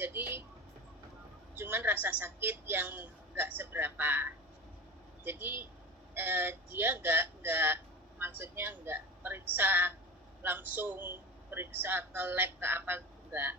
Jadi cuman rasa sakit yang nggak seberapa. Jadi dia nggak maksudnya nggak periksa langsung, periksa ke lab ke apa, enggak.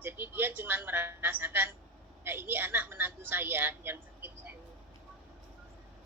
Jadi dia cuman merasakan ya ini anak menantu saya yang sakit itu.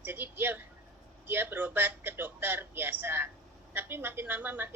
Jadi dia berobat ke dokter biasa, tapi makin lama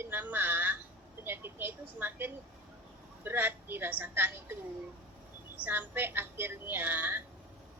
penyakitnya itu semakin berat dirasakan itu, sampai akhirnya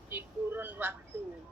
di kurun waktu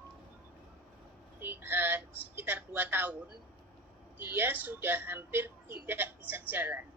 sekitar 2 tahun dia sudah hampir tidak bisa jalan.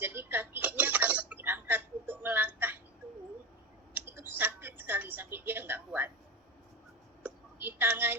Jadi kakinya kalau diangkat untuk melangkah itu sakit sekali sampai dia nggak kuat. Di tangan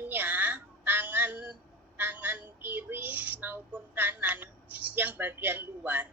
kiri maupun kanan yang bagian luar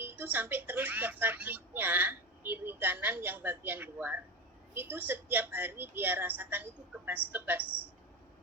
itu sampai terus ke kakinya kiri kanan yang bagian luar itu setiap hari dia rasakan itu kebas-kebas,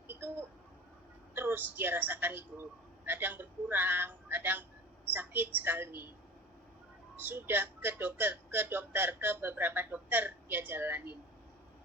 itu terus dia rasakan itu, kadang berkurang, kadang sakit sekali. Sudah ke beberapa dokter dia jalanin.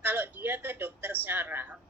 Kalau dia ke dokter syaraf,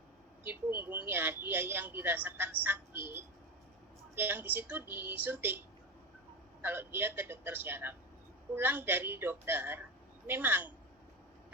di punggungnya dia yang dirasakan sakit, yang di situ disuntik. Kalau dia ke dokter syaraf, pulang dari dokter memang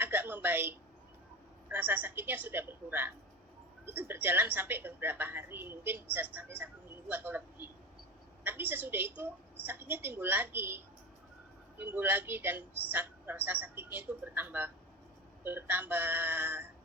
agak membaik, rasa sakitnya sudah berkurang. Itu berjalan sampai beberapa hari, mungkin bisa sampai 1 minggu atau lebih. Tapi sesudah itu sakitnya timbul lagi dan rasa sakitnya itu bertambah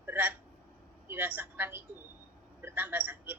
berat dirasakan, itu bertambah sakit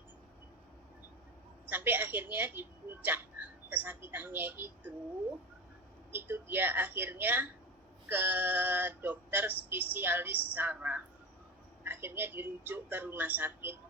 sampai akhirnya di puncak kesakitannya itu dia akhirnya ke dokter spesialis saraf, akhirnya dirujuk ke rumah sakit.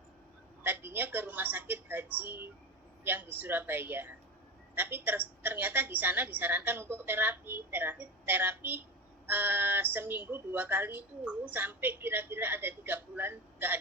Tadinya ke rumah sakit Haji yang di Surabaya, tapi ternyata di sana disarankan untuk terapi seminggu 2 kali itu sampai kira-kira ada 3 bulan nggak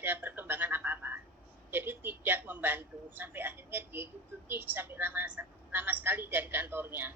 ada perkembangan apa-apa. Jadi tidak membantu, sampai akhirnya dia itu cuti sampai lama sekali dari kantornya.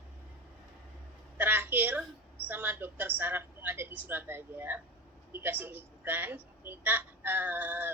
Terakhir sama dokter saraf yang ada di Surabaya dikasih rujukan, minta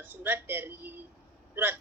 surat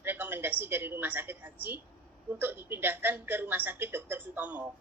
rekomendasi dari rumah sakit Haji untuk dipindahkan ke rumah sakit Dr. Sutomo.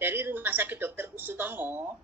Dari rumah sakit Dr. Sutomo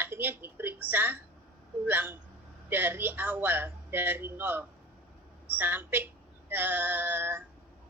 akhirnya diperiksa ulang dari awal, dari nol sampai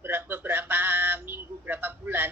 beberapa minggu, berapa bulan,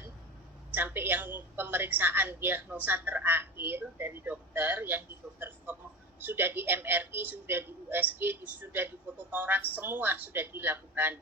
sampai yang pemeriksaan diagnosa terakhir dari dokter yang di Dr. Sutomo sudah di MRI, sudah di USG, sudah di foto toraks, semua sudah dilakukan.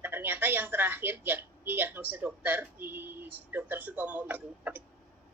Ternyata yang terakhir diagnosa dokter di Dr. Sutomo itu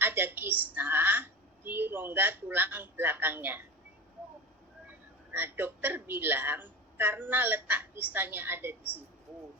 ada kista di rongga tulang belakangnya. Nah, dokter bilang karena letak kistanya ada di situ,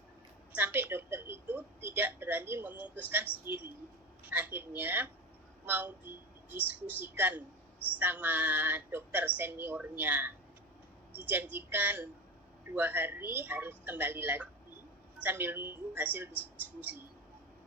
sampai dokter itu tidak berani memutuskan sendiri. Akhirnya mau didiskusikan sama dokter seniornya, dijanjikan 2 hari harus kembali lagi sambil menunggu hasil diskusi.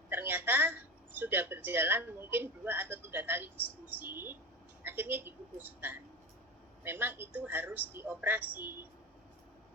Ternyata sudah berjalan mungkin 2 atau 3 kali diskusi, akhirnya diputuskan memang itu harus dioperasi.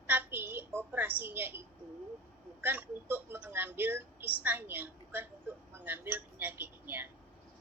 Tapi operasinya itu bukan untuk mengambil kistanya, bukan untuk mengambil penyakitnya.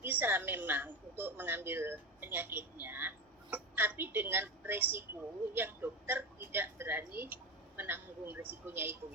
Bisa memang untuk mengambil penyakitnya, tapi dengan resiko yang dokter tidak berani menanggung resikonya itu.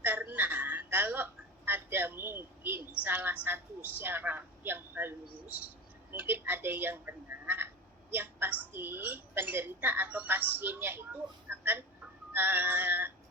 Karena kalau ada mungkin salah satu syaraf yang halus, mungkin ada yang kena, yang pasti penderita atau pasiennya itu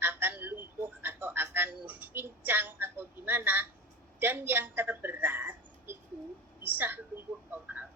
akan lumpuh atau akan pincang atau gimana, dan yang terberat itu bisa lumpuh total.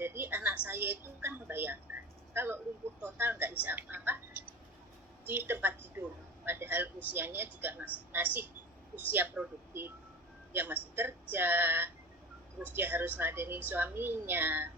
Jadi anak saya itu kan membayangkan kalau lumpuh total nggak bisa apa-apa di tempat tidur, padahal usianya juga masih usia produktif, dia masih kerja, terus dia harus ngadenin suaminya,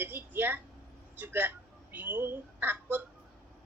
jadi dia juga bingung, takut,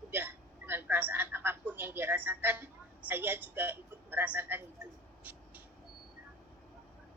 udah dengan perasaan apapun yang dia rasakan, saya juga ikut merasakan itu.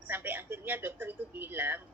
Sampai akhirnya dokter itu bilang,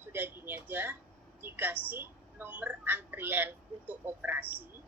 sudah gini aja, dikasih nomor antrian untuk operasi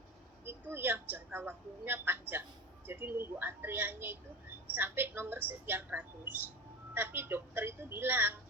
itu yang jangka waktunya panjang. Jadi nunggu antriannya itu sampai nomor sekian ratus. Tapi dokter itu bilang,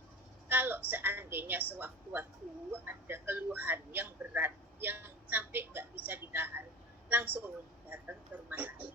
kalau seandainya sewaktu-waktu ada keluhan yang berat, yang sampai nggak bisa ditahan, langsung datang ke rumah sakit.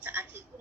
Saat itu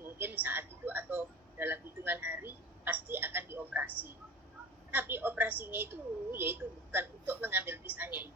mungkin saat itu atau dalam hitungan hari pasti akan dioperasi. Tapi operasinya itu yaitu bukan untuk mengambil pisahnya,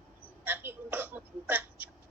tapi untuk membuka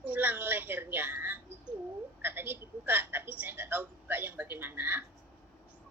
tulang lehernya. Itu katanya dibuka, tapi saya nggak tahu dibuka yang bagaimana.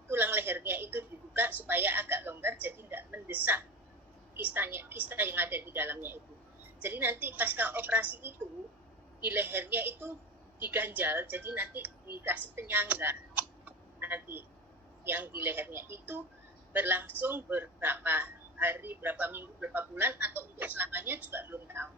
Tulang lehernya itu dibuka supaya agak longgar, jadi nggak mendesak kista yang ada di dalamnya itu. Jadi nanti pasca operasi itu di lehernya itu diganjal, jadi nanti dikasih penyangga. Nanti yang di lehernya itu berlangsung beberapa hari, berapa minggu, berapa bulan, atau untuk selamanya juga belum tahu.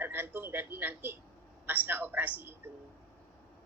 Tergantung dari nanti pasca operasi itu.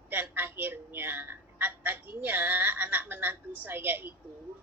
Dan akhirnya tadinya anak menantu saya itu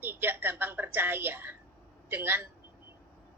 tidak gampang percaya dengan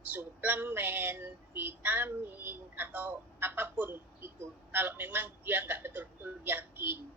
suplemen, vitamin, atau apapun itu. Kalau memang dia nggak betul-betul yakin.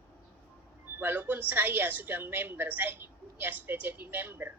Walaupun saya sudah member, saya ibunya sudah jadi member,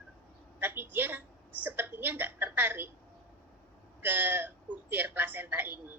tapi dia sepertinya nggak tertarik ke putir plasenta ini.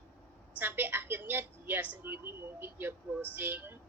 Sampai akhirnya dia sendiri mungkin dia browsing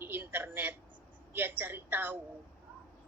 di internet, dia cari tahu,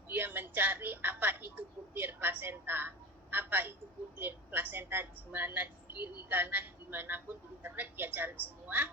dia mencari apa itu putir plasenta, apa itu putir plasenta di mana, di kiri kanan, dimanapun di internet dia cari semua.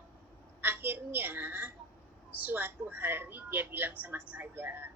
Akhirnya suatu hari dia bilang sama saya,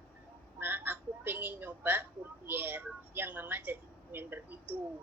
aku pengen nyoba Courtier yang mama jadi member itu.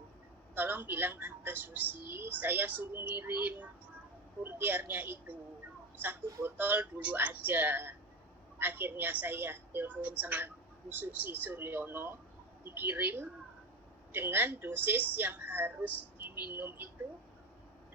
Tolong bilang Tante Susi, saya suruh ngirim Courtiernya itu 1 botol dulu aja. Akhirnya saya telepon sama Bu Susi Suryono, dikirim dengan dosis yang harus diminum itu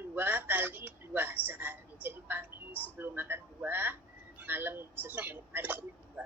2 kali 2 sehari. Jadi pagi sebelum makan 2, malam sesudah makan itu 2.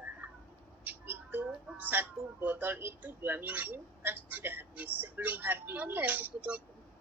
Itu 1 botol itu 2 minggu kan sudah habis.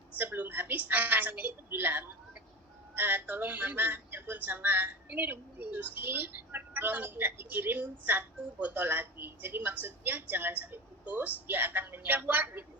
Sebelum habis anak saya itu bilang, tolong mama telepon sama Susi, tolong minta dikirim 1 botol lagi. Jadi maksudnya jangan sampai putus, dia akan menyapa gitu.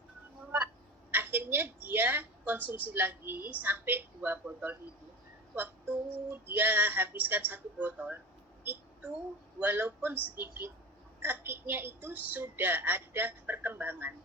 Akhirnya dia konsumsi lagi sampai 2 botol itu. Waktu dia habiskan 1 botol itu, walaupun sedikit, kakinya itu sudah ada perkembangan.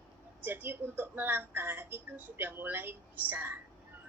Jadi untuk melangkah itu sudah mulai bisa,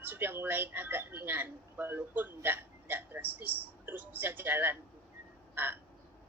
sudah mulai agak ringan, walaupun enggak drastis terus bisa jalan.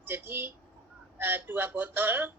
Jadi 2 botol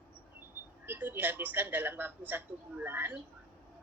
itu dihabiskan dalam waktu 1 bulan.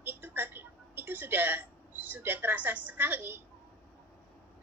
Itu kaki itu sudah terasa sekali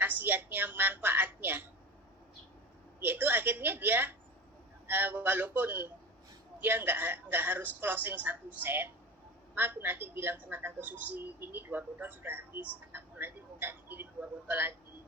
khasiatnya, manfaatnya. Yaitu akhirnya dia walaupun dia nggak harus closing 1 set, aku nanti bilang sama Tante Susi, ini 2 botol sudah habis, aku nanti minta dikirim 2 botol lagi.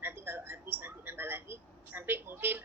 Nanti kalau habis nanti nambah lagi, sampai mungkin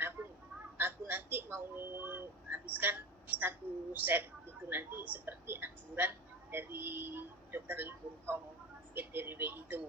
aku nanti mau habiskan 1 set itu nanti seperti anjuran dari Dr. Lee Bun Hong PTRW itu.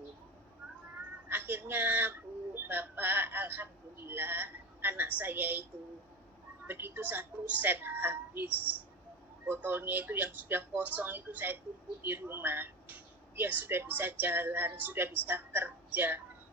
Akhirnya Bu, Bapak, alhamdulillah anak saya itu begitu 1 set habis, botolnya itu yang sudah kosong itu saya tunggu di rumah. Dia sudah bisa jalan, sudah bisa kerja,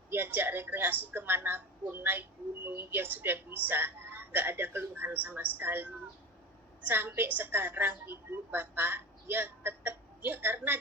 diajak rekreasi kemanapun, naik gunung, dia sudah bisa, nggak ada keluhan sama sekali. Sampai sekarang Ibu, Bapak, dia tetap, karena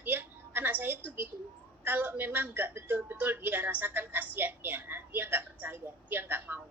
anak saya itu gitu, kalau memang nggak betul-betul dia rasakan khasiatnya, dia nggak percaya, dia nggak mau.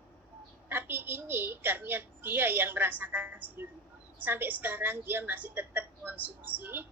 Tapi ini karena dia yang merasakan sendiri, sampai sekarang dia masih tetap konsumsi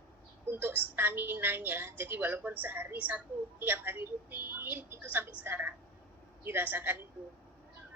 untuk stamina-nya. Jadi walaupun sehari 1, tiap hari rutin, itu sampai sekarang dirasakan itu.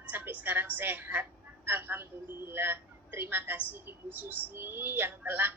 Sampai sekarang sehat, alhamdulillah. Terima kasih Ibu Susi yang telah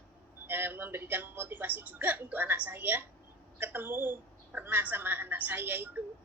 memberikan motivasi juga untuk anak saya. Ketemu pernah sama anak saya itu,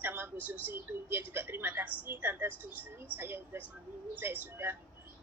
sama Bu Susi itu, dia juga terima kasih Tante Susi, saya sudah sembuh, saya sudah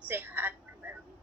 sehat kembali.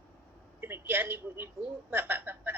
Demikian ibu-ibu, bapak-bapak.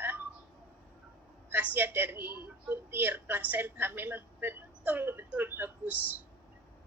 khasiat dari putir plasenta memang betul-betul bagus,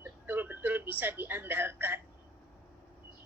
betul-betul bisa diandalkan.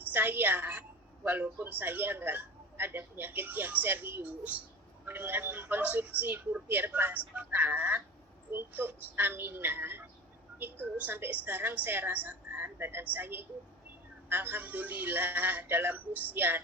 Saya, walaupun saya nggak ada penyakit yang serius, dengan mengkonsumsi putir plasenta untuk stamina, itu sampai sekarang saya rasakan badan saya itu alhamdulillah dalam usia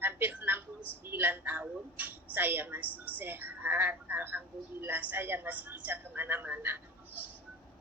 hampir 69 tahun saya masih sehat, alhamdulillah saya masih bisa kemana-mana.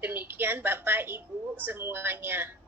Demikian Bapak Ibu semuanya.